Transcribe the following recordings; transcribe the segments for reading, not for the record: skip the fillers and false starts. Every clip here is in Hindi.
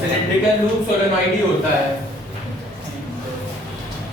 सिलिंड्रिकल लूप सोलेनॉइड ही होता है।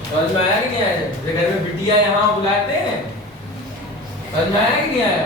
समझ में आया कि नहीं आया? जैसे घर में बिटिया यहाँ बुलाते हैं, समझ में आया कि नहीं आया?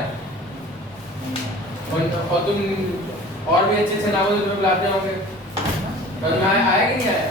और तुम और भी अच्छे से नाम तो तुम्हें बुलाते होंगे, समझ में आया कि नहीं आया?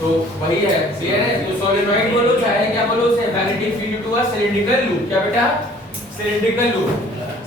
तो वही है, क्लियर है? तो सोलेनॉइड बोलो चाहे क्या बोलो उसे, magnetic field to a cylindrical loop. क्या बेटा? Cylindrical loop.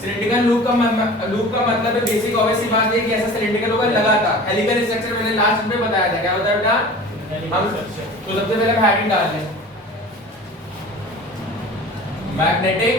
सिलिंड्रिकल लूप का मतलब है बेसिक ऑब्वियस सी बात है कि ऐसा सिलिंड्रिकल होगा लगातार। हेलिकल स्ट्रक्चर मैंने लास्ट में बताया था, क्या होता है बेटा? हम तो सबसे पहले हम हेडिंग डाल लें, magnetic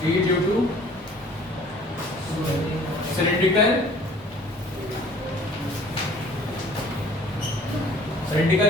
field due to cylindrical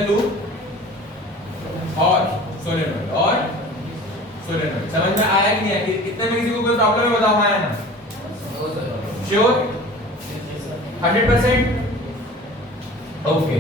loop और सोलेनॉइड। समझ में आया कि नहीं आया? इतने में किसी को कोई प्रॉब्लम है बताओ? आया ना? श्योर? 100%? ओके।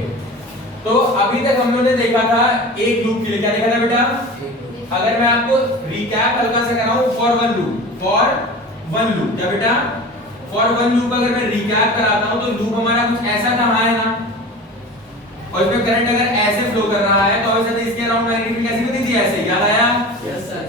तो अभी तक हम लोगों ने देखा था एक लूप के लिए, क्या देखा था बेटा? अगर मैं आपको रिकैप हल्का से कराऊं, फॉर वन लूप, क्या बेटा? फॉर वन लूप अगर मैं रिकैप कराता हूं तो लूप हमारा कुछ ऐसा था, है ना? और इसमें करंट अगर ऐसे फ्लो कर रहा है तो वैसे इसके अराउंड मैग्नेटिक फील्ड कैसी होती थी? ऐसे, याद आया? Yes sir.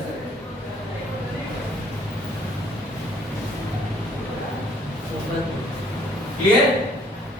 क्लियर?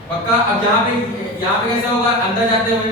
पक्का? अब यहाँ पे कैसा होगा? अंदर जाते हुए,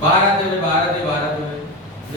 बाहर आते हुए, बाहर आते हुए, बाहर आते हुए,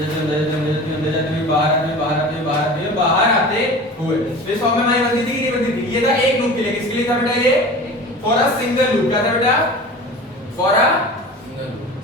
अंदर जाते हुए, बाहर आते हुए, बाहर आते हुए, बाहर आते हुए, बाहर आते हुए। इस फॉर्म में हमारी बनती थी कि नहीं बनती थी? ये था एक लूप के लिए। किसके लिए था बेटा ये? For a single loop. क्या था बेटा? For a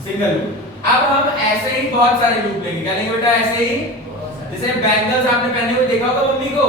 single loop. अब हम ऐसे ही बहुत सारे लूप लेंगे। क्या लेंगे बेटा? ऐसे ही, जैसे बैंगल्स आपने पहने हुए देखा होगा मम्मी को,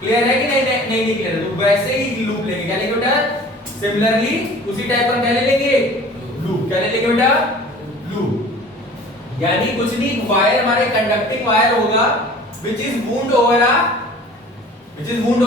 क्लियर है कि नहीं? नहीं क्लियर है? तो वैसे ही लूप लेंगे। क्या लेंगे बेटा? सिमिलरली उसी टाइप का क्या ले लेंगे? लूप। क्या ले लेंगे बेटा? लूप। यानी कुछ नहीं, वायर हमारे कंडक्टिंग वायर होगा which is wound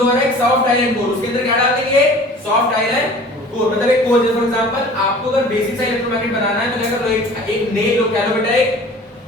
over एक सॉफ्ट आयरन कोर। उसके अंदर क्या डाल देंगे? Soft iron core. मतलब एक कोर, जैसे फॉर एग्जांपल आपको अगर बेसिक सा इलेक्ट्रोमैग्नेट बनाना है तो क्या करो? एक नेल लो, क्या लो बेटा? एक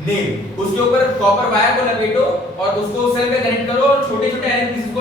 नेल, उसके ऊपर कॉपर वायर को लपेटो और उसको सेल में कनेक्ट करो और छोटे-छोटे आयरन पीसेस को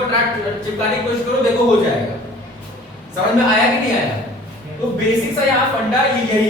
चिपकाने की कोशिश करो, देखो हो जाएगा। समझ में आया कि नहीं आया? तो बेसिक सा यहाँ फंडा यही है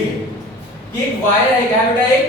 कि एक वायर है, क्या बेटा? एक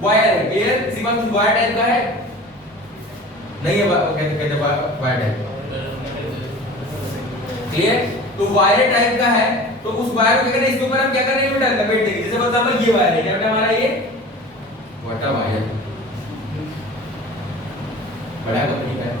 वायर है। क्लियर? इसी बात कुछ वायर टाइप का है नहीं है? कहते वायर टाइप का। क्लियर? तो वायर टाइप का है, तो उस वायर को क्या करना है? इसके ऊपर हम क्या कर रहे हैं बेटा? लपेट देंगे। जैसे फॉर एग्जांपल ये वायर है, क्या बेटा हमारा? ये वाटर वायर, बड़ा कंपनी का है।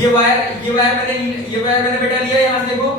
ये वायर मैंने बेटा लिया, यहां से देखो,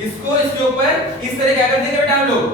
इसको इसके ऊपर इस तरह क्या कर देंगे बेटा हम लोग?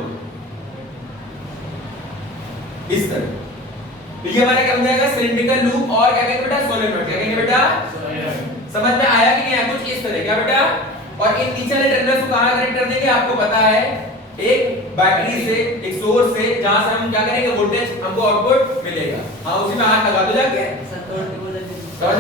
इस तरह। तो ये हमारा क्या बन जाएगा? Cylindrical loop. और क्या कहेंगे बेटा? सोलेनॉइड। क्या कहेंगे बेटा? समझ में आया कि नहीं आया? कुछ इस तरह। क्या बेटा? और इन नीचे वाले टर्मिनल्स को कहां कनेक्ट कर देंगे? आपको पता है, एक बैटरी से, एक सोर्स से, जहां से हम क्या करेंगे? वोल्टेज हमको आउटपुट मिलेगा। हाँ, उसी में हाथ लगा दो जाके। समझ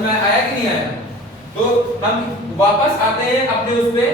में आया कि नहीं आया? तो हम वापस आते हैं अपने उस पे,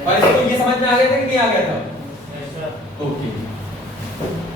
और इसको ये समझ में आ गया था कि नहीं आ गया था? ओके।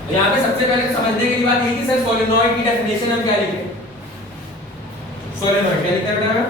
तो यहाँ पे सबसे पहले समझने की बात ये कि सर सोलेनॉइड की डेफिनेशन हम क्या लिखें? सोलेनॉइड क्या लिखते हैं बेटा?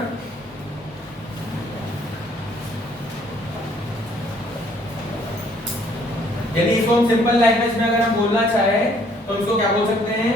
यानी इसको हम सिंपल लैंग्वेज में अगर हम बोलना चाहे तो इसको क्या बोल सकते हैं?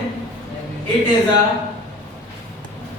इट इज अ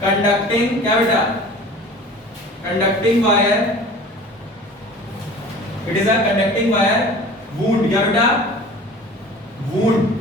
कंडक्टिंग, क्या बेटा? Conducting wire. It is a conducting wire wound. क्या बेटा? Wound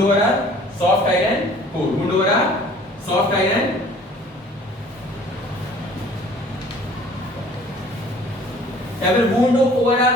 over a soft iron core. Wound over a soft iron या फिर wound over a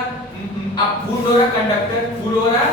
conductor. Wound over a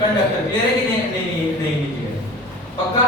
conductor. Clear है कि नहीं? नहीं क्लियर। पक्का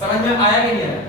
समझ में आया कि नहीं आया?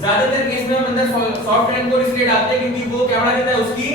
ज्यादातर केस में हम अंदर सॉफ्ट आयरन कोर इसलिए डालते हैं क्योंकि वो क्या बढ़ा देता है? उसकी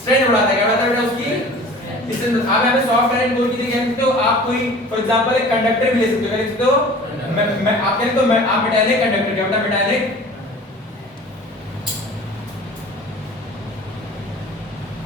स्ट्रेंथ बढ़ाता है। क्या बढ़ाता है बेटा? उसकी स्ट्रेंथ। आप यहाँ पे सॉफ्ट आयरन कोर की जगह कह सकते हो आप कोई फॉर एग्जांपल एक कंडक्टर भी ले सकते हो। कह सकते हो मैं आप कह सकते हो मैं आप मेटालिक कंडक्टर। क्या बेटा? मेटालिक।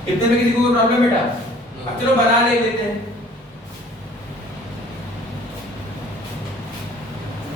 इतने में किसी को कोई प्रॉब्लम बेटा? अब चलो बना ले लेते हैं।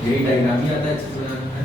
यही डायग्राम ही आता है अच्छे से बनाना है,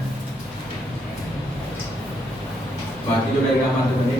बाकी जो डायग्राम आते बने।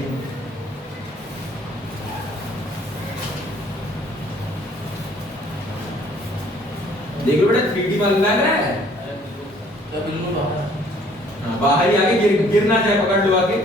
देख लो बेटा 3D में लग रहा है बिल्कुल बाहर। हाँ, बाहर ही आके गिर ना जाए, पकड़ लो आके।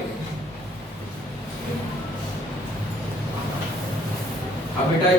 अब बेटा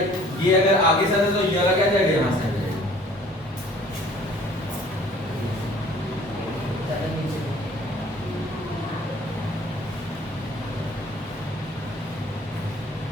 ये अगर आगे से आता तो ये वाला क्या जाएगा, यहाँ से जाएगा।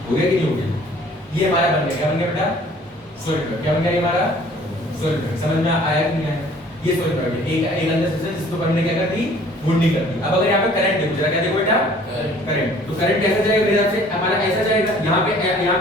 हो गया कि नहीं हो गया? ये हमारा बन गया, क्या बन गया बेटा? सॉलिड। क्या बन गया ये हमारा? सॉलिड। समझ में आया कि नहीं आया? ये सॉलिड एक अंदर से जिसको करने क्या करती, घूर्णी करती। अब अगर यहाँ पे करंट देखो जरा, क्या देखो बेटा? करंट। तो करंट कैसा जाएगा मेरे हिसाब से? हमारा ऐसा जाएगा, यहाँ पे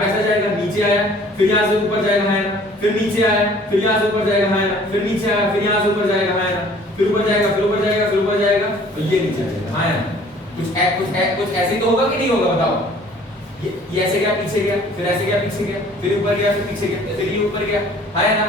ऐसा जाएगा, नीचे आया, फिर यहाँ से ऊपर जाएगा, है ना, फिर नीचे आया, फिर यहाँ से ऊपर जाएगा, है ना, फिर नीचे आया, फिर यहाँ से ऊपर जाएगा, है ना, फिर ऊपर जाएगा, फिर ऊपर जाएगा, फिर ऊपर जाएगा, तो ये नीचे जाएगा, है ना। कुछ ऐसे तो होगा कि नहीं होगा बताओ? ये ऐसे गया, पीछे गया, फिर ऐसे गया, पीछे गया, फिर ऊपर गया, फिर पीछे गया, फिर ये ऊपर गया, है ना।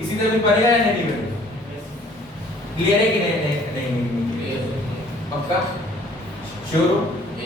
इसी तरह पड़ेगा या नहीं पड़ेगा? क्लियर है कि नहीं? पक्का? श्योर हो?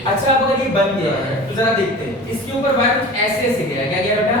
अच्छा अब अगर ये बन गया है तो जरा देखते हैं इसके ऊपर वायर कुछ ऐसे ऐसे गया, क्या गया बेटा?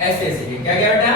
ऐसे ऐसे गया, क्या गया बेटा?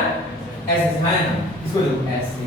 ऐसे ऐसे, है ना। इसको देखो, ऐसे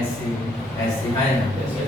ऐसे ऐसे, है ना, ऐसे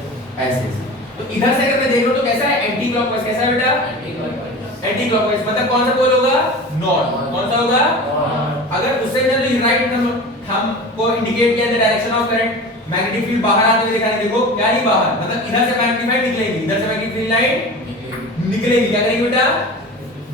ऐसे। तो इधर से अगर मैं देख रहा हूं तो कैसा है? Anti clockwise. कैसा है बेटा? Anti clockwise. मतलब कौन सा पोल होगा? नॉर्थ। कौन सा होगा? अगर उससे तो राइट हमको इंडिकेट किया the direction of current. Magnetic field बाहर आते हुए दिखाई, देखो क्या नहीं बाहर, मतलब इधर से मैग्नेटिक फील्ड निकलेगी, इधर से मैग्नेटिक फील्ड लाइन निकलेगी। क्या करेगी बेटा?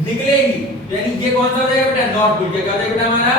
निकलेगी। यानी ये कौन सा हो जाएगा बेटा? North pole. क्या हो जाएगा बेटा हमारा?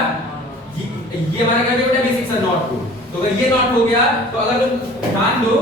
ये हमारा क्या हो जाएगा बेटा? बेसिक सा नॉर्थ पोल। तो अगर ये नॉर्थ हो गया तो अगर तुम ध्यान दो,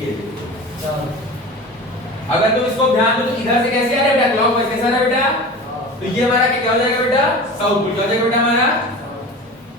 ये अगर तुम इसको ध्यान दो तो इधर से कैसे आ रहा है बेटा? क्लॉकवाइज। कैसा आ रहा है बेटा? तो ये हमारा क्या हो जाएगा बेटा? South pole. क्या हो जाएगा बेटा हमारा?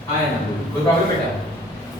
आया ना, कोई प्रॉब्लम बेटा?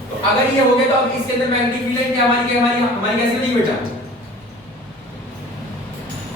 तो अगर ये हो गया तो अब इसके अंदर मैग्नेटिक फील्ड है क्या हमारी कैसे नहीं बेटा?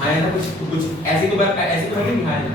आया ना, कुछ ऐसे तो नहीं दिखाया ना।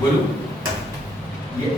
बोलो, ये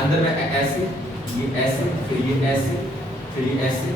अंदर में ऐसे, ये ऐसे, फिर ये ऐसे, फिर ये ऐसे,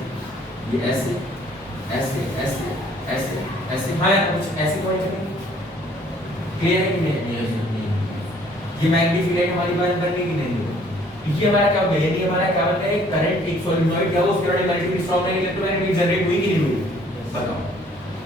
ये ऐसे ऐसे ऐसे ऐसे ऐसे, हाँ कुछ ऐसे पॉइंट है। क्लियर है कि नहीं? ये मैग्नेटिक फील्ड हमारी बात करने की नहीं है। ये हमारा क्या हो गया? यानी हमारा क्या बन गया? एक करंट, एक सॉलिनॉइड क्या हो, उसके बाद मैग्नेटिक स्ट्रॉन्ग इलेक्ट्रोमैग्नेटिक जनरेट हुई कि नहीं हुई? बताओ।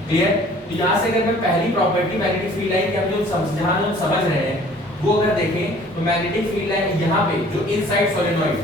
क्लियर? तो यहाँ से अगर मैं पहली प्रॉपर्टी मैग्नेटिक फील्ड लाइन की हम जो समझ रहे हैं वो अगर देखें तो मैग्नेटिक फील्ड लाइन यहाँ पे जो इनसाइड सॉलिनॉइड,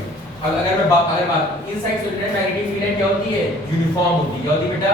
अगर मैं बात inside solenoid magnetic field line क्या होती है? यूनिफॉर्म होती है। क्या होती है बेटा?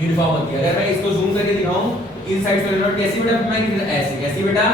यूनिफॉर्म होती है। अगर मैं इसको जूम करके दिखाऊं इनसाइड सॉलिनॉइड कैसी बेटा? मैग्नेटिक ऐसे, कैसी बेटा?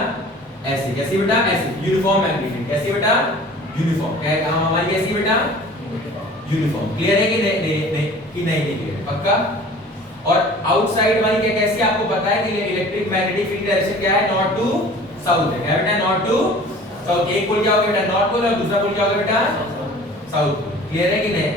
ऐसे, कैसी बेटा? ऐसे, यूनिफॉर्म मैग्नेटिक। कैसी बेटा? यूनिफॉर्म। क्या है हमारी कैसी बेटा? यूनिफॉर्म। क्लियर है कि नहीं क्लियर? पक्का? और आउटसाइड हमारी क्या कैसी आपको पता है कि इलेक्ट्रिक मैग्नेटिक फील्ड डायरेक्शन क्या है? नॉर्थ टू साउथ है। क्या बेटा? North to south. एक पोल क्या होगा बेटा? नॉर्थ पोल, और दूसरा पोल क्या होगा बेटा? साउथ पोल। क्लियर है कि नहीं?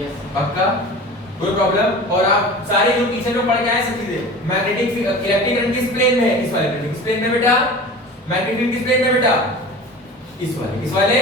यस। पक्का? कोई प्रॉब्लम? और आप सारे जो पीछे में पढ़ के आए सब चीजें, मैग्नेटिक इलेक्ट्रिक करंट किस प्लेन में है? इस वाले प्लेन। किस प्लेन में बेटा? मैग्नेटिक फील्ड किस प्लेन में बेटा? इस वाले।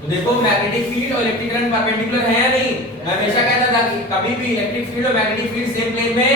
तो देखो मैग्नेटिक फील्ड और इलेक्ट्रिक करंट परपेंडिकुलर है या नहीं? मैं हमेशा कहता था कि कभी भी इलेक्ट्रिक फील्ड और मैग्नेटिक फील्ड सेम प्लेन में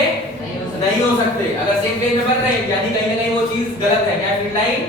नहीं हो सकते। अगर सेम प्लेन में बन रहे हैं यानी कहीं ना कहीं वो चीज गलत है। क्या फील्ड लाइन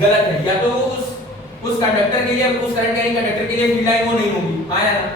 गलत है? या तो उस कंडक्टर के लिए, उस करंट कैरिंग कंडक्टर के लिए फील्ड लाइन वो नहीं होगी। आया ना?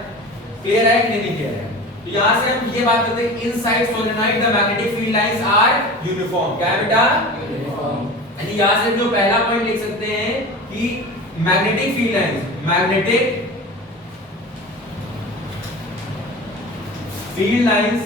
क्लियर है कि नहीं क्लियर है? तो यहां से हम ये बात करते हैं inside solenoid the magnetic field lines are uniform. क्या है बेटा? यूनिफॉर्म। यानी यहां से जो पहला पॉइंट लिख सकते हैं कि magnetic field lines, magnetic field lines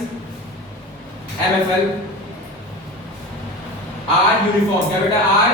MFL are uniform. क्या बेटा? आर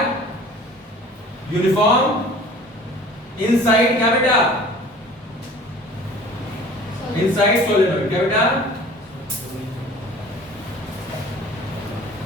यूनिफॉर्म इनसाइड क्या बेटा? Inside solenoid. क्या बेटा?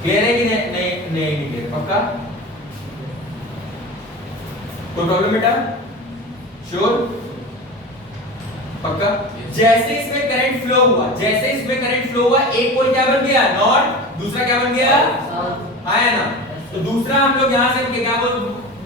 क्लियर है कि नहीं क्लियर? पक्का? कोई प्रॉब्लम बेटा? श्योर? पक्का? जैसे इसमें करंट फ्लो हुआ, एक पोल क्या बन गया? नॉर्थ, दूसरा क्या बन गया? आया ना? तो दूसरा हम लोग यहां से क्या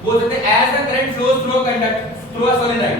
बोल सकते हैं, as the current flows through conduct through a solenoid,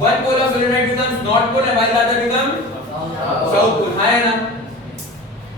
one pole of solenoid becomes north pole and while the other becomes south pole, है ना।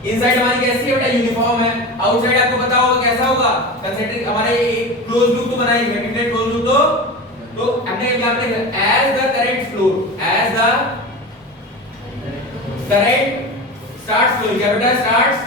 इनसाइड हमारी कैसी है बेटा, यूनिफॉर्म है। आउटसाइड आपको पता होगा कैसा होगा, कंसेंट्रिक। हमारे एक क्लोज लूप तो बनाएंगे, इंटीग्रेटेड क्लोज लूप तो हमने यहां पे as the current flow, as the current starts flowing, क्या बेटा starts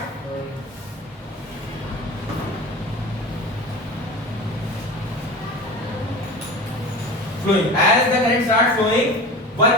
flowing, as the current starts flowing, one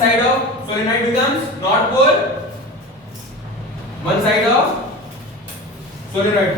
side of solenoid becomes north pole, one side of solenoid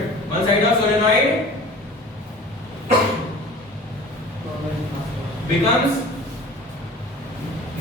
becomes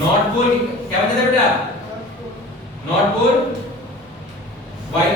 north pole, क्या बन जाता है बेटा north pole, while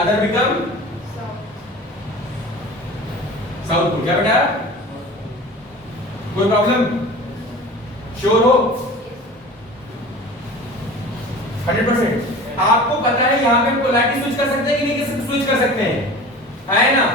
other become south pole, क्या बेटा कोई प्रॉब्लम, श्योर हो 100%। आपको पता है यहां पे पोलैरिटी स्विच कर सकते हैं कि नहीं स्विच कर सकते हैं, है ना।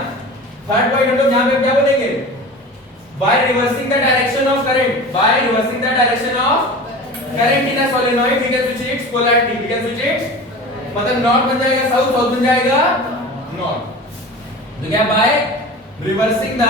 थर्ड पॉइंट हम लोग यहां पे क्या बोलेंगे, by reversing the direction of current, by reversing the direction of current in a solenoid we can switch its polarity, we can switch its, मतलब नॉर्थ बन जाएगा साउथ, साउथ बन जाएगा नॉर्थ। तो क्या by reversing the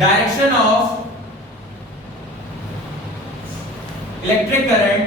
direction of electric current,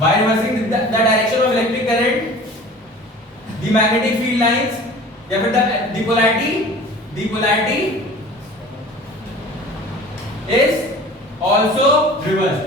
by reversing the direction of electric current, the magnetic field lines या फिर the polarity is also reversed,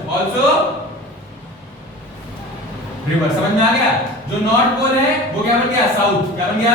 reverse. समझ में आ गया, जो नॉर्थ पोल है वो क्या बन गया साउथ, क्या बन गया,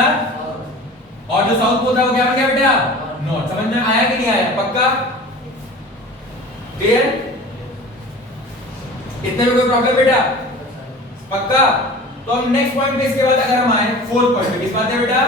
और जो साउथ पोल था वो क्या बन गया बेटा नॉर्थ। समझ में आया कि नहीं आया, पक्का क्लियर, इतने में कोई प्रॉब्लम बेटा, पक्का। तो हम नेक्स्ट पॉइंट पे इसके बाद अगर हम आए फोर्थ पॉइंट पे, किस बात है बेटा,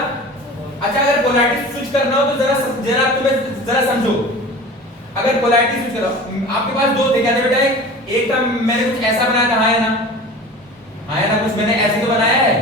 अच्छा अगर पोलैरिटी स्विच करना हो तो जरा तुम्हें जरा समझो। अगर पोलैरिटी स्विच करो, आपके पास दो थे, क्या थे बेटा, एक था मैंने कुछ ऐसा बनाया था, है ना, आया ना, कुछ मैंने ऐसे तो बनाया है,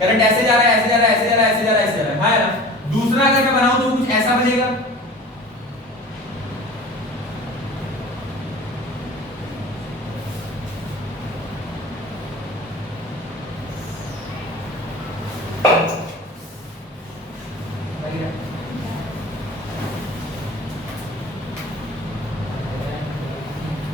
करंट ऐसे जा रहा है, ऐसे जा रहा है, ऐसे जा रहा है, ऐसे जा रहा है, ऐसे जा रहा है ना। दूसरा अगर मैं बनाऊं तो कुछ ऐसा बनेगा,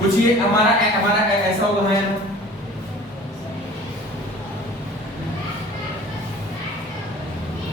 कुछ ये हमारा ऐसा होगा, है ना।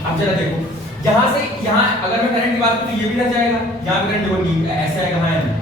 अब जरा देखो, यहां से यहां अगर मैं करंट की बात करूं तो ये भी रह जाएगा, यहां पे करंट देखो ऐसे आएगा, है ना,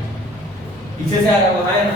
पीछे से आ रहा होगा, है ना।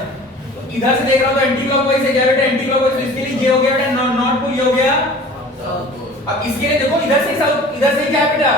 तो इधर से देख रहा हूं तो एंटी क्लॉकवाइज है, क्या बेटा एंटी क्लॉकवाइज, तो इसके लिए ये हो गया बेटा नॉर्थ पोल, ये हो गया। अब इसके लिए देखो इधर से साउथ, इधर से क्या है बेटा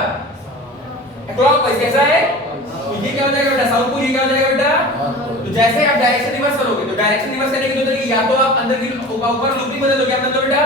क्लॉकवाइज, कैसा है, तो ये क्या हो जाएगा बेटा साउथ पोल, ये क्या हो जाएगा बेटा। तो जैसे आप डायरेक्शन रिवर्स करोगे तो डायरेक्शन रिवर्स करने के दो तरीके, या तो आप अंदर की ऊपर लूपिंग बदल दो, क्या बदल दो बेटा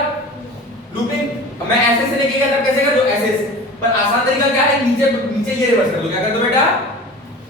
लूपिंग। मैं ऐसे से लेके गया था, कैसे कर दो ऐसे से, पर आसान तरीका क्या है, नीचे ये रिवर्स कर दो, क्या कर दो बेटा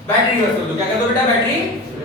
बैटरी रिवर्स कर दो, क्या कर दो बेटा बैटरी।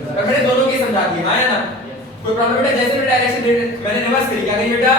और मैंने दोनों के समझा दिए, हां है ना, कोई प्रॉब्लम बेटा। जैसे मैं डायरेक्शन मैंने रिवर्स करी, क्या करी बेटा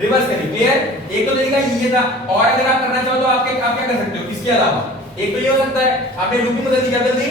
रिवर्स करी, क्लियर। एक तो तरीका ये था, और अगर आप करना चाहो तो आप क्या कर सकते हो इसके अलावा, एक तो ये हो सकता है आपने लूपिंग बदल दी, क्या बदल दी,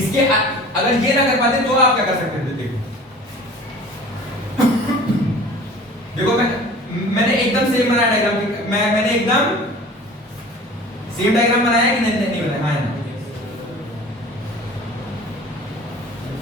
इसके अगर ये ना कर पाते तो आप क्या कर सकते थे, देखो मैंने एकदम सेम बनाया डायग्राम, मैंने एकदम सेम डायग्राम बनाया कि नहीं बनाया, हाँ।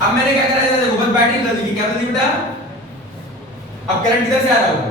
अब मैंने क्या करा, देखो बस बैटरी बदल दी, क्या बदल दी बेटा, अब करंट इधर से आ रहा होगा,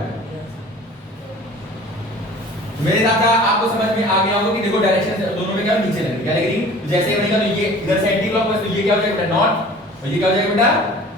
मेरे दादा आपको समझ में आ गया होगा कि देखो डायरेक्शन दोनों में क्या नीचे लग रही, क्या लग रही, तो जैसे बनेगा तो ये इधर से एंटी क्लॉकवाइज, तो ये क्या हो जाएगा बेटा नॉर्थ, और ये क्या हो जाएगा बेटा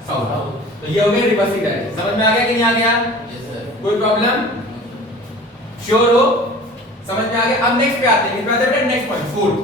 साउथ, तो ये हो गया रिवर्सिंग डायरेक्शन। समझ में आ गया कि नहीं आ गया, कोई प्रॉब्लम, श्योर हो, समझ में आ गया। अब नेक्स्ट पे आते हैं, नेक्स्ट पॉइंट फोर्थ।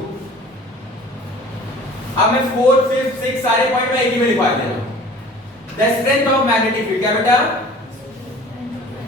अब मैं 4 5 6 सारे पॉइंट में एक ही में लिखवा दे रहा हूं। The strength of magnetic field, क्या बेटा,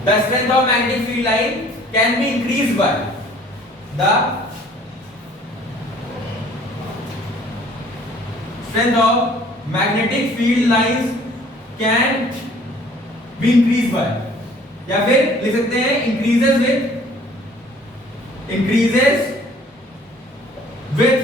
the strength of magnetic field line can be increase by the strength of magnetic field lines can be increased by, या फिर लिख सकते हैं increases with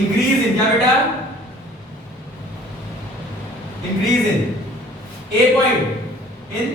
increase in, क्या बेटा, increase in a point in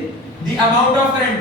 the amount of current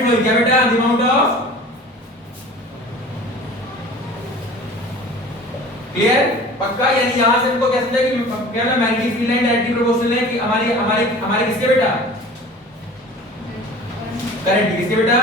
flowing, क्या बेटा, the amount of, क्लियर, पक्का। यानी यहां से हमको क्या समझा कि क्या ना magnetic field line directly proportional है कि हमारे हमारे हमारे किसके बेटा, करंट किसके बेटा।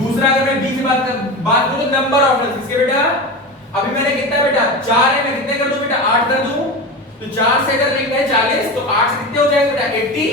दूसरा अगर मैं बी से बात करूं तो नंबर ऑफ टर्न्स किसके बेटा, अभी मैंने कितना बेटा 4 है, मैं कितने कर दूं बेटा 8 कर दूं, तो 4 से अगर लिखना है 40 तो 8 से कितने हो जाएगा बेटा 80,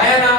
आया ना,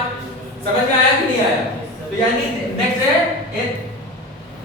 समझ में आया कि नहीं आया। तो यानी नेक्स्ट है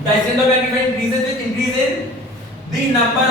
the strength of magnetic field increases with increase in the number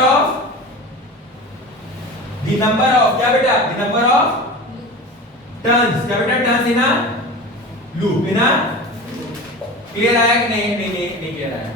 of क्या बेटा, the number of turns, क्या बेटा, turns in a loop, in a, clear आया कि नहीं क्लियर आया।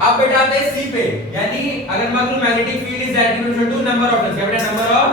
अब बेटा आते हैं सी पे, यानी अगर मान लो magnetic field is directly to number of turns, क्या बेटा, नंबर ऑफ,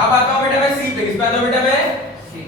अब आता हूं बेटा मैं सी पे, किस पे आता हूं बेटा मैं see,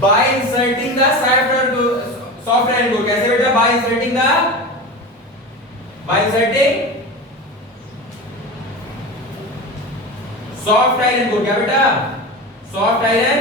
by inserting the soft iron core, कैसे बेटा, by inserting soft iron core, क्या बेटा, soft iron,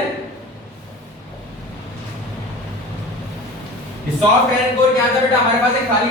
soft iron core क्या था बेटा, हमारे पास एक खाली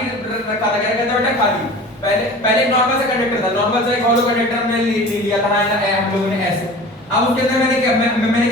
रखा था, क्या कहता बेटा, खाली, पहले एक नॉर्मल सा कंडक्टर था, नॉर्मल सा एक हॉलो कंडक्टर हमने लिया था हम लोगों ने ऐसे। अब उसके अंदर मैंने क्या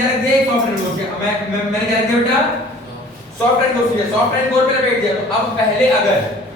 रख दिया, सॉफ्ट आयरन कोर, मैंने क्या रख दिया बेटा, soft iron core, soft iron core पे लपेट दिया। तो अब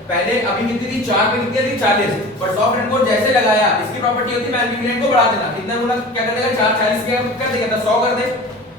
पहले अभी कितनी थी 4 पे कितनी थी 40, पर सॉफ्ट आयरन कोर जैसे लगाया, इसकी प्रॉपर्टी होती है मैग्नेटिक फील्ड को बढ़ा देना, कितना गुना क्या कर देगा, 4 40 क्या कर देगा, 100 कर दे,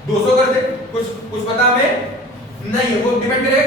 200 कर दे, कुछ पता हमें नहीं है, वो डिपेंड करेगा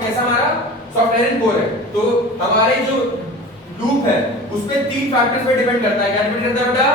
कैसा हमारा सॉफ्ट आयरन कोर है। तो हमारे जो लूप है उस पे 3 फैक्टर्स पे डिपेंड करता है, क्या डिपेंड करता है बेटा,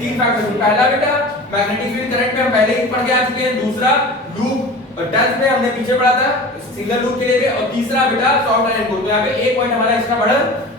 3 फैक्टर्स। पहला बेटा मैग्नेटिक फील्ड करंट में हम पहले ही पढ़ के आ चुके हैं, दूसरा लूप टर्न्स में हमने पीछे पढ़ा था सिंगल लूप के लिए भी, और तीसरा बेटा सॉफ्ट आयरन कोर। तो यहाँ पे एक पॉइंट हमारा एक्स्ट्रा बढ़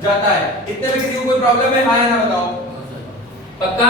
जाता है। इतने में किसी को कोई प्रॉब्लम है, हाँ या ना बताओ, पक्का।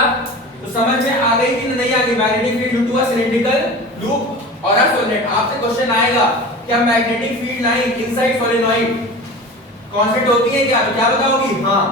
तो समझ में आ गई कि नहीं आ गई, magnetic field due to a cylindrical loop और अ सोलेनोइड। आपसे क्वेश्चन आएगा क्या magnetic field line inside solenoid constant होती है क्या, तो क्या बताओगी, हाँ,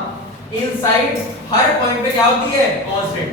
इनसाइड हर पॉइंट पे क्या होती है, कांस्टेंट,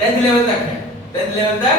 10th लेवल तक है, 10th लेवल तक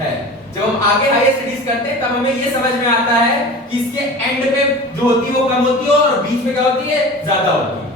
है। जब हम आगे हायर स्टडीज करते हैं तब हमें ये समझ में आता है कि इसके एंड पे जो होती है वो कम होती है और बीच में क्या होती है, ज्यादा होती है,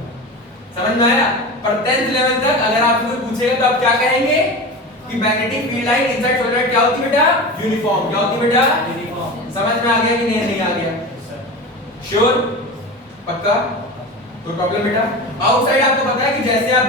समझ में आया। पर 10th लेवल तक अगर आपसे कोई पूछेगा तो आप क्या कहेंगे कि magnetic field line inside solenoid क्या होती है बेटा, यूनिफॉर्म, क्या होती है बेटा, यूनिफॉर्म। समझ में आ गया कि नहीं आ गया, श्योर, पक्का। तो प्रॉब्लम बेटा आउटसाइड आपको पता है कि जैसे आप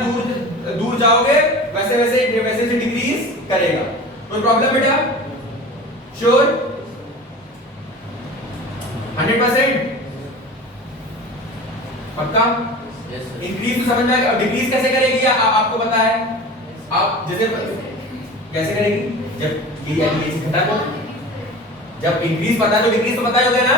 दूर जाओगे वैसे डिक्रीज करेगा। कोई प्रॉब्लम बेटा, श्योर, 100% पक्का। इंक्रीज तो समझ में आएगा, डिक्रीज कैसे करेगी आपको पता है, आप जैसे कैसे करेगी, जब ये घटा को, जब इंक्रीज पता है तो डिक्रीज तो पता ही होगा ना,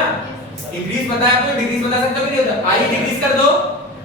इंक्रीज पता है तो डिक्रीज बता सकते हो कि नहीं होता, आई डिक्रीज कर दो,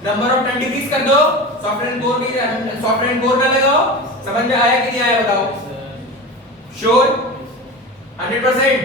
नंबर ऑफ टर्न डिक्रीज कर दो, सॉफ्टवेयर कोर ना लगाओ। समझ में आया कि नहीं आया बताओ, श्योर, 100%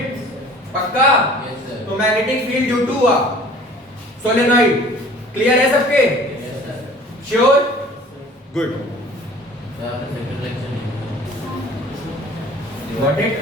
पक्का। तो magnetic field due to solenoid, clear है सबके, श्योर, गुड, गॉट इट।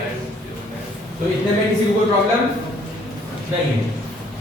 तो इतने में किसी को कोई प्रॉब्लम नहीं है,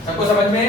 सबको समझ में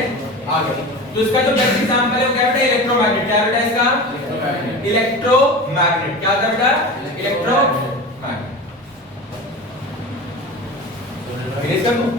आ गया। तो इसका जो बेस्ट एग्जांपल है वो क्या बेटा, इलेक्ट्रोमैग्नेट, क्या बेटा इसका, इलेक्ट्रोमैग्नेट, क्या था बेटा, इलेक्ट्रोमैग्नेट। फिनिश कर दूं,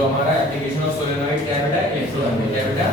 जो हमारा एप्लीकेशन ऑफ सोलेनॉइड क्या है बेटा, इलेक्ट्रोमैग्नेट, क्या बेटा,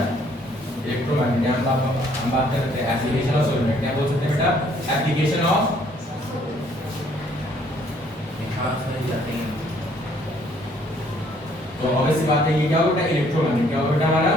इलेक्ट्रोमैग्नेट। हम बात कर रहे थे एप्लीकेशन ऑफ सोलेनॉइड, क्या बोल सकते हैं बेटा, एप्लीकेशन ऑफ, तो ऑब्वियस सी बात है ये क्या होगा बेटा, इलेक्ट्रोमैग्नेट। क्या होगा बेटा हमारा,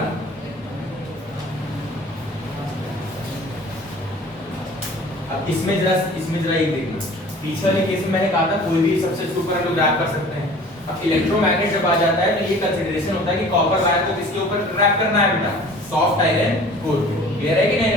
अब इसमें जरा ये देखना, पीछे वाले केस में मैंने कहा था कोई भी सब्सटेंस के ऊपर हम लोग रैप कर सकते हैं। अब इलेक्ट्रोमैग्नेट जब आ जाता है तो ये कंसीडरेशन होता है कि कॉपर वायर को किसके ऊपर रैप करना है बेटा, सॉफ्ट आयरन कोर। क्लियर है कि नहीं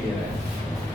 क्लियर है?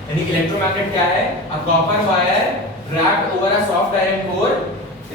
यानी इलेक्ट्रोमैग्नेट क्या है, a copper wire wrapped over a soft iron core,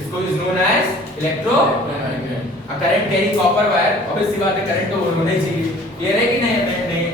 इसको is known as electromagnet. A current carry copper wire, obvious सी बात है करंट तो होना ही चाहिए। क्लियर है कि नहीं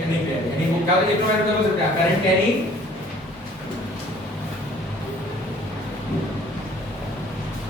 क्लियर है? यानी वो क्या इलेक्ट्रोमैग्नेट का हो सकता है, करंट कैरी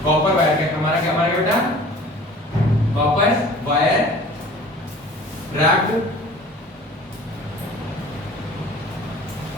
कॉपर वायर, क्या हमारा बेटा, copper wire wrapped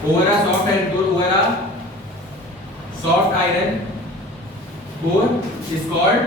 over a soft iron core, over a soft iron core is called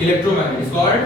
electromagnet, is called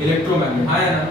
electromagnet। हाँ या ना?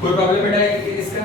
कोई प्रॉब्लम बेटा इसका?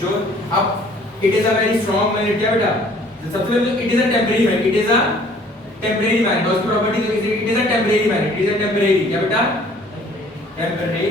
श्योर। अब it is a very strong magnet, क्या बेटा, सबसे पहले it is a temporary magnet, it is a temporary magnet. उसकी property it is a temporary magnet, it is a temporary, क्या बेटा, टेम्परेरी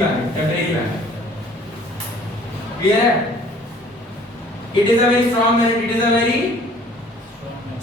मैग्नेट। क्लियर है? It is a very strong magnet, it is a very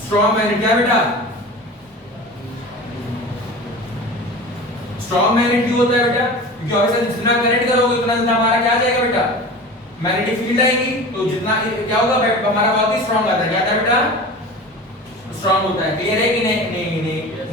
strong magnet, क्या बेटा, स्ट्रॉन्ग मैग्नेट क्यों होता है बेटा, क्योंकि ऑब्वियसली जितना करंट करोगे उतना ज्यादा हमारा क्या जाएगा बेटा, मैग्नेटिक फील्ड आएगी, तो जितना क्या होगा हमारा बहुत ही स्ट्रॉन्ग आता है, क्या आता है बेटा, स्ट्रॉन्ग होता है। क्लियर है कि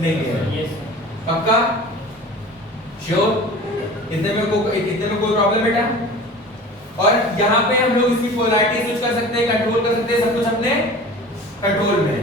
नहीं क्लियर? पक्का, श्योर? इतने में कोई प्रॉब्लम बेटा? और यहाँ पे हम लोग इसकी पोलैरिटी स्विच कर सकते हैं, कंट्रोल कर सकते हैं, सब कुछ अपने कंट्रोल में।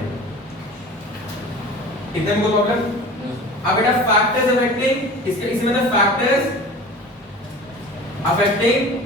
इतने में कोई प्रॉब्लम? अब बेटा फैक्टर्स अफेक्टिंग, इसके मतलब factors affecting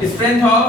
strength of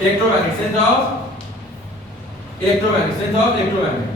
electromagnet, strength of electromagnet।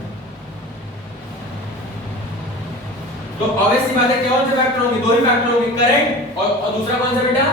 तो ऑब्वियस सी बात है कौन से फैक्टर होंगे, दो ही फैक्टर होंगे, करंट और दूसरा कौन सा बेटा,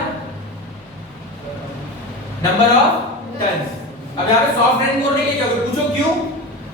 नंबर ऑफ टर्न्स। अब यहाँ पे सॉफ्ट आयरन कोर नहीं क्या पूछो क्यों,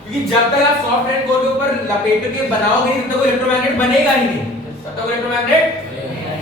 क्योंकि जब तक आप सॉफ्ट आयरन कोर के ऊपर लपेट के बनाओगे तब तक इलेक्ट्रोमैग्नेट बनेगा ही नहीं, तब तक इलेक्ट्रोमैग्नेट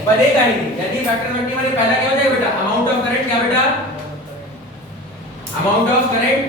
बनेगा ही नहीं। यानी फैक्टर इफेक्टिव में पहला क्या हो जाएगा बेटा, अमाउंट ऑफ करंट, क्या बेटा, अमाउंट ऑफ करंट।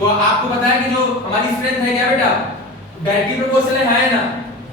तो आपको पता है कि जो हमारी स्ट्रेंथ है क्या बेटा, डायरेक्टली प्रोपोर्शनल है ना,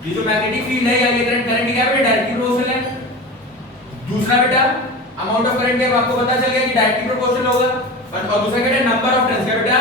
ये जो मैग्नेटिक फील्ड है या ये करंट क्या बेटा, डायरेक्टली प्रोपोर्शनल है। दूसरा बेटा अमाउंट ऑफ करंट क्या आपको पता चल गया कि डायरेक्टली प्रोपोर्शनल होगा, और दूसरा क्या है नंबर ऑफ टर्न्स, क्या बेटा,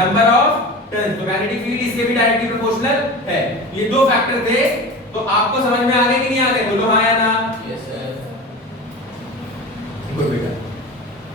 नंबर ऑफ टर्न्स। तो मैग्नेटिक फील्ड इसके भी डायरेक्टली प्रोपोर्शनल है। ये दो फैक्टर थे, तो आपको समझ में आ गए कि नहीं आ गए, बोलो हाँ या ना? Yes sir. गुड बेटा।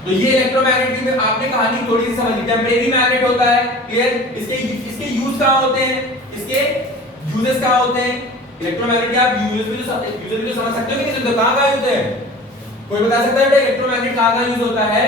तो ये इलेक्ट्रोमैग्नेट की आपने कहानी थोड़ी सी समझ ली, टेम्परेरी मैग्नेट होता है, क्लियर? इसके यूज कहां होते हैं, इसके यूजेस कहां होते हैं, इलेक्ट्रोमैग्नेट के आप यूजेस भी तो समझ सकते हो कि नहीं, तो कहां यूज है, कोई बता सकता है बेटा इलेक्ट्रोमैग्नेट कहां यूज होता है?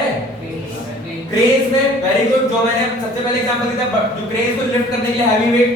क्रेन्स में। वेरी गुड, जो मैंने सबसे पहले एग्जांपल दिया था, जो क्रेन्स को लिफ्ट करने के लिए हैवी वेट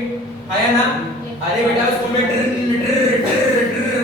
आया ना, अरे बेटा स्कूल में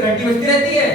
घंटी बजती रहती है,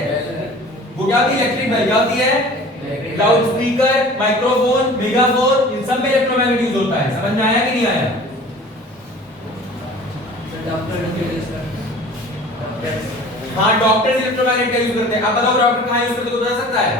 वो क्या होती है, इलेक्ट्रिक बेल, क्या होती है, लाउड स्पीकर, माइक्रोफोन, मेगाफोन, इन सब में इलेक्ट्रोमैग्नेट यूज होता है। समझ में आया कि नहीं आया? हाँ, डॉक्टर इलेक्ट्रोमैग्नेट का यूज करते हैं। अब बताओ डॉक्टर कहाँ यूज करते हैं, बता सकता है?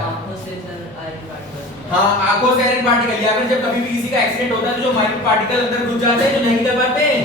हाँ, आंखों से आयरन पार्टिकल, या फिर जब कभी भी किसी का एक्सीडेंट होता है तो जो माइनर पार्टिकल अंदर घुस जाते हैं, जो नहीं निकल पाते हैं,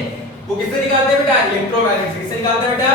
वो किससे निकालते हैं बेटा, इलेक्ट्रोमैग्नेट से। किससे निकालते हैं बेटा?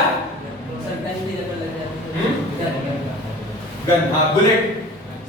गन, हाँ, बुलेट।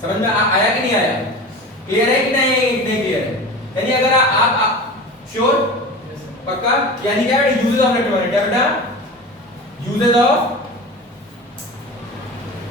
समझ में आया कि नहीं आया? क्लियर है कि नहीं क्लियर है? यानी अगर आप श्योर, पक्का, यानी क्या बेटा, यूजेस ऑफ इलेक्ट्रोमैग्नेट, क्या बेटा, यूजेस ऑफ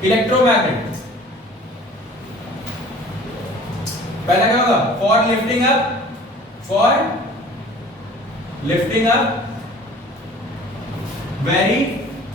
इलेक्ट्रोमैग्नेट। पहला क्या होगा, for lifting up very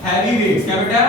heavy weights, क्या बेटा,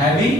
heavy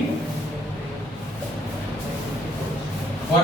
for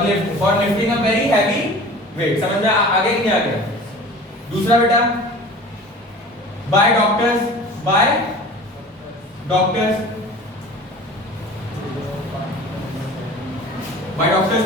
lifting a very heavy weight. समझ में आगे कि नहीं आ गया? दूसरा बेटा by doctors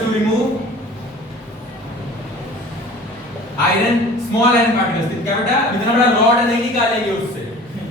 to remove iron small iron particles. क्या बेटा? इतना बड़ा रॉड नहीं निकालेंगे उससे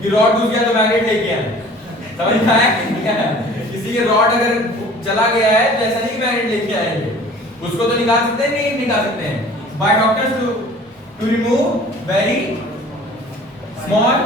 कि रॉड घुस गया तो मैग्नेट लेके आए। समझ में आया कि नहीं आया? किसी के रॉड अगर चला गया है तो ऐसा नहीं कि मैग्नेट लेके आएंगे, उसको तो निकाल सकते हैं, नहीं निकाल सकते हैं। By doctors to remove very small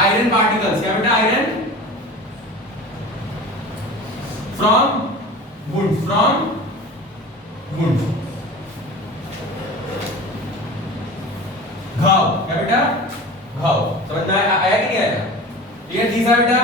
iron particles. क्या बेटा? आयरन फ्रॉम वुंड घाव। क्या बेटा? घाव। समझ में आया कि नहीं आया? क्लियर? तीसरा बेटा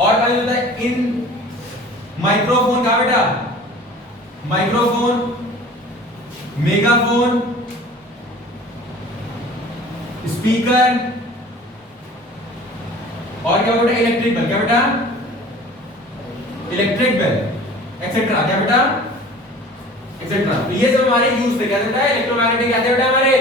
और क्या होता है इन माइक्रोफोन। क्या बेटा? माइक्रोफोन, मेगाफोन, स्पीकर और क्या बेटा? Electric bell. क्या बेटा? Electric bell etcetera. क्या बेटा? एक्सेट्रा। तो ये सब हमारे यूज थे। क्या बेटा? इलेक्ट्रोमैग्नेटिक क्या थे बेटा? हमारे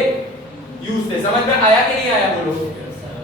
यूज थे। समझ में आया कि नहीं आया? बोलो।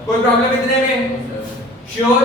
कोई प्रॉब्लम इतने में? श्योर?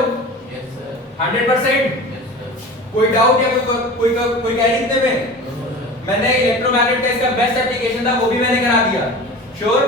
100%? कोई डाउट या कोई कह रही इतने में? मैंने इलेक्ट्रोमैग्नेट का इसका बेस्ट एप्लीकेशन था वो भी मैंने करा दिया। श्योर?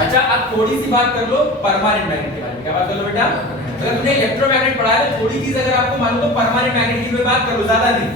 अच्छा अब थोड़ी सी बात कर लो परमानेंट मैग्नेट के बारे में। क्या बात कर लो बेटा? अगर तुमने इलेक्ट्रोमैग्नेट पढ़ा है तो थोड़ी चीज अगर आपको मालूम तो परमानेंट मैग्नेट की बात कर लो, ज्यादा नहीं।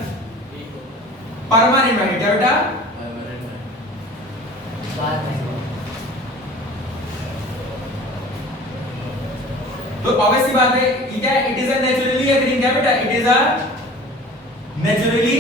परमानेंट मैग्नेट क्या बेटा? तो ऑब्वियस सी बात है ये क्या है? It is a naturally occurring. क्या बेटा? It is a naturally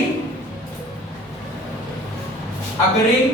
occurring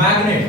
magnet.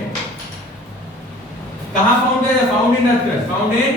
कहां फाउंड है? Found in earth crust. Found in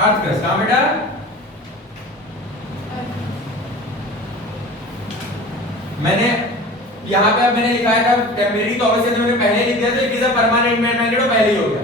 earth crust. कहां बेटा? मैंने यहां पे मैंने लिखा था टेम्परेरी, तो ऑब्वियसली मैंने पहले लिख दिया तो it is a permanent magnet और पहले ही हो गया।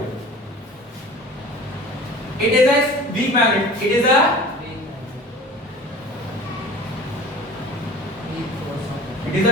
It is a weak magnet. It is a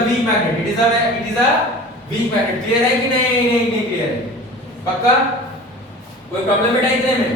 weak magnet. It is a weak magnet. Clear है कि नहीं क्लियर है? पक्का? कोई प्रॉब्लम बेटा इतने में?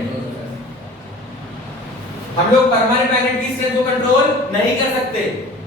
हम लोग परमानेंट मैग्नेट की स्ट्रेंथ को कंट्रोल नहीं कर सकते।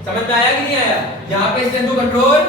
समझ में आया कि नहीं आया? यहां पे स्ट्रेंथ को कंट्रोल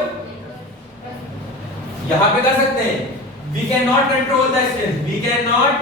यहां पे कर सकते हैं। We can not control the strength. We can not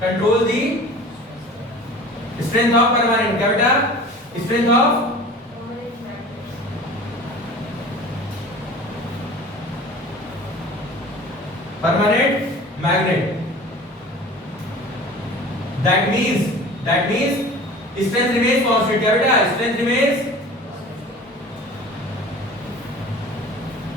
control the strength of permanent. क्या बेटा? Strength of permanent magnet. That means strength remains constant. क्या बेटा? strength remains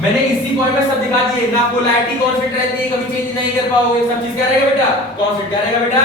मैंने इसी पॉइंट में सब दिखा दिए ना। पोलैरिटी कांस्टेंट रहती है, कभी चेंज नहीं कर पाओगे। सब चीज क्या रहेगा बेटा? कांस्टेंट। क्या रहेगा बेटा?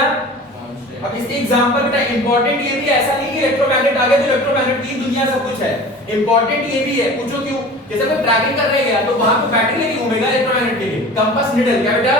अब इसके एग्जांपल बेटा इंपॉर्टेंट ये भी ऐसा नहीं कि इलेक्ट्रोमैग्नेट आ गया तो इलेक्ट्रोमैग्नेट की दुनिया सब कुछ है। इंपॉर्टेंट ये भी है, पूछो क्यों? जैसे कोई ट्रैकिंग कर रहे हैं तो वहां पे बैटरी लेके घूमेगा इलेक्ट्रोमैग्नेट के लिए। Compass needle. क्या बेटा?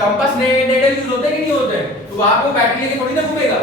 कंपास नीडल यूज होते हैं कि नहीं होते? तो वहां पे बैटरी लेके थोड़ी ना घूमेगा।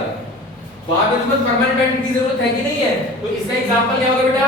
वहां पे तुमको परमानेंट मैग्नेट की जरूरत है कि नहीं है? तो इसका एग्जांपल क्या होगा बेटा?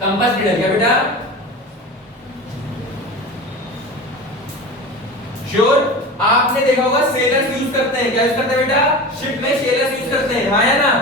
Compass needle. क्या बेटा? श्योर? आपने देखा होगा सेलर्स यूज करते हैं। क्या यूज करते हैं बेटा? शिप में सेलर्स यूज करते हैं। हाँ है ना?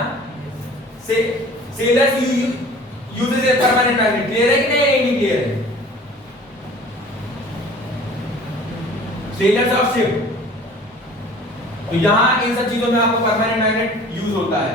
Sellers uses a permanent magnet. Clear है कि नहीं क्लियर है? Sellers of ship. तो यहां इन सब चीजों में आपको परमानेंट मैग्नेट यूज होता है।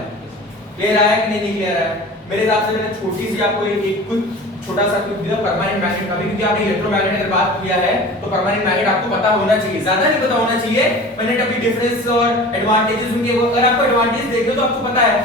क्लियर है कि नहीं क्लियर है? मेरे हिसाब से मैंने छोटी सी आपको एक कुछ छोटा सा क्लिप दिया परमानेंट मैग्नेट का भी, क्योंकि आपने इलेक्ट्रोमैग्नेट अगर बात किया है तो परमानेंट मैग्नेट आपको पता होना चाहिए, ज्यादा नहीं पता होना चाहिए। मैंने अभी डिफरेंस और एडवांटेजेस उनके वो, अगर आपको एडवांटेज देख लो तो आपको पता है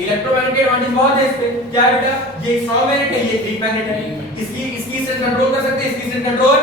इलेक्ट्रोमैग्नेट के एडवांटेज बहुत है इस पे। क्या है बेटा? ये एक स्ट्रांग मैग्नेट है, ये वीक मैग्नेट है। इसकी स्ट्रेंथ कंट्रोल कर सकते हैं, इसकी स्ट्रेंथ कंट्रोल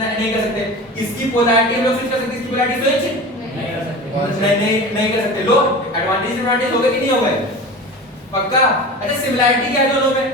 नहीं कर सकते। इसकी पोलैरिटी हम लोग स्विच कर सकते हैं, इसकी पोलैरिटी स्विच नहीं कर सकते। लो एडवांटेज हो गए कि नहीं हो गए? पक्का? अच्छा सिमिलैरिटी क्या है दोनों में?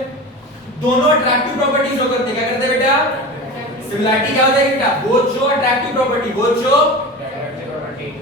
दोनों अट्रैक्टिव प्रॉपर्टीज शो करते हैं। क्या करते हैं बेटा? सिमिलैरिटी क्या हो जाएगी बेटा? Both show attractive property, both show.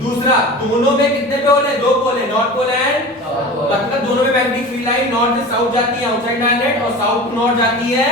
दूसरा, दोनों में कितने पोल है? 2 पोल है, नॉर्थ पोल एंड मतलब दोनों में मैग्नेटिक फील्ड लाइन नॉर्थ से साउथ जाती है आउटसाइड मैग्नेट और साउथ टू नॉर्थ जाती है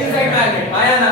इनसाइड मैग्नेट। आया ना?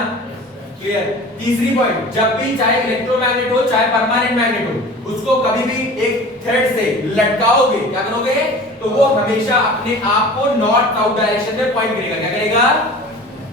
क्लियर। तीसरी पॉइंट, जब भी चाहे इलेक्ट्रोमैग्नेट हो चाहे परमानेंट मैग्नेट हो, उसको कभी भी एक थ्रेड से लटकाओगे, क्या करोगे? तो वो हमेशा अपने आप को नॉर्थ साउथ डायरेक्शन में पॉइंट करेगा। क्या करेगा?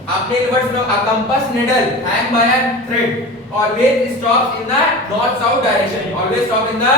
आपने रिवर्स में a compass needle hang by a thread always stops in the north south direction, always stop in the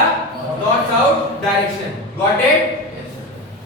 north south direction. Got it?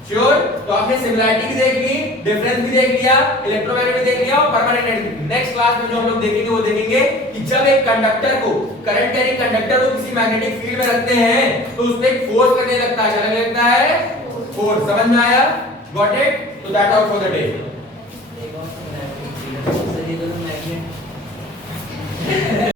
Sure? तो आपने सिमिलैरिटी भी देख ली, डिफरेंस भी देख लिया, इलेक्ट्रोमैग्नेट भी देख लिया और परमानेंट। नेक्स्ट क्लास में जो हम लोग देखेंगे वो देखेंगे कि जब एक कंडक्टर को, करंट कैरिंग कंडक्टर को किसी मैग्नेटिक फील्ड में रखते हैं तो उसमें एक फोर्स लगने लगता है। क्या लगने लगता है? फोर्स। समझ में आया? Got it? तो that all for the day.